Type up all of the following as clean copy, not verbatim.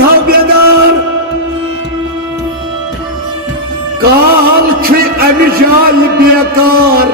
था बेदार काल अमिजाय बेकार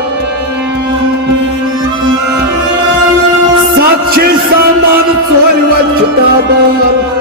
सच्चे सामान चोर वताबार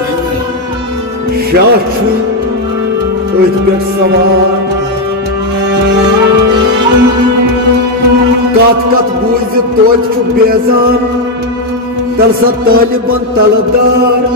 शाह पे सवार कत कत बूझ तोत बेजार तल सा तालिबान तलबदार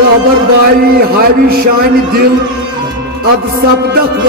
रबर बाई हावी शान दिल अब सपदक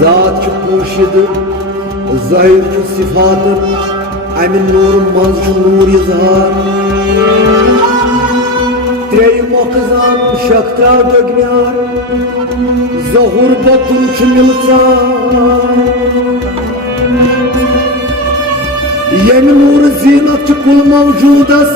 जात पोशिद ज़ाहिर सिफात अमि नूर मज नूर इजहार त्रे मखजान शख्तरा दगनार जहूर बतुन मिलचार यम नूर जीनत कुल मौजूदस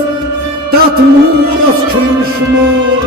तथ नूरस शुमार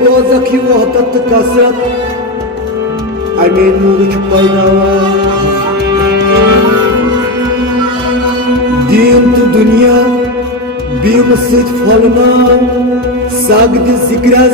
बोजक वहदत कसरत अमे नूर पैदावार दीन तो दुनिया बीम सत फलमान सगद जिक्र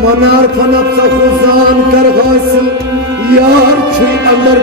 मनार फनफ सफुजान कर हासिल यार छुई अंदर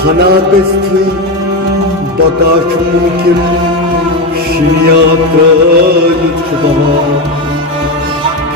फना गई बकाश मुमकिन शिया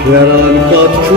फेरान कत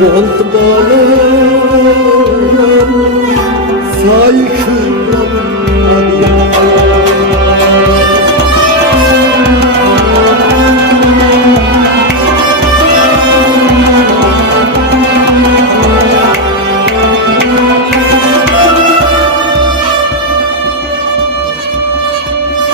वंत बाल साई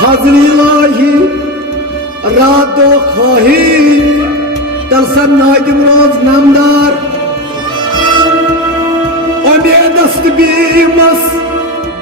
हजरीलाही रातो खाही तलसन नादिम रोज नामदार उम्मीदस्त बीमस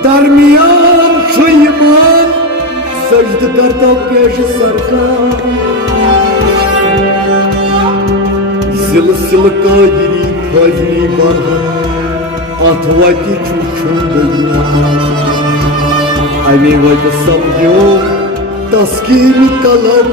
दरमियान छुईमान सजद करता पेश सरकार जिल सिल कायरी फजली मरहम अथवाती छुछुंदगी अमी वजह समझो तस्कीर कलम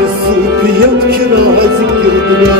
ये सूफियत शराह जिक्र दुनिया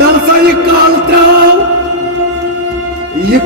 तरसा ये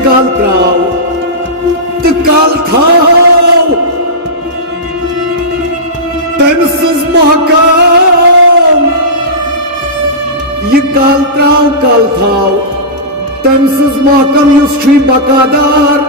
काल त्राव तो काल था तमसज महकाम ये काल थाव तमसज महकम युस छुई बकादार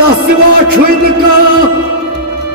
तस्वा छुई का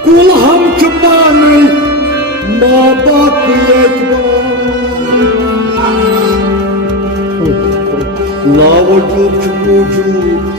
कुल हम चुपान माँ बाप लावजूद मौजूद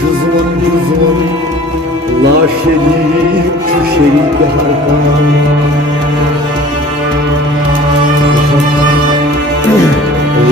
जुज़वन जुज़वन ला शरीक शरीक हर काम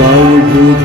लावजूद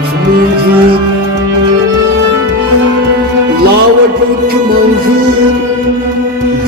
मौजूद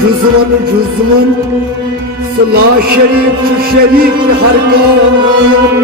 जुज़वन जुज़वन ला शरीक हर काम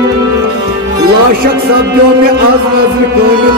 ला शक सब्दों में आज नजर कामिल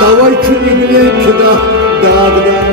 तवै छु निकले फिदा दागदार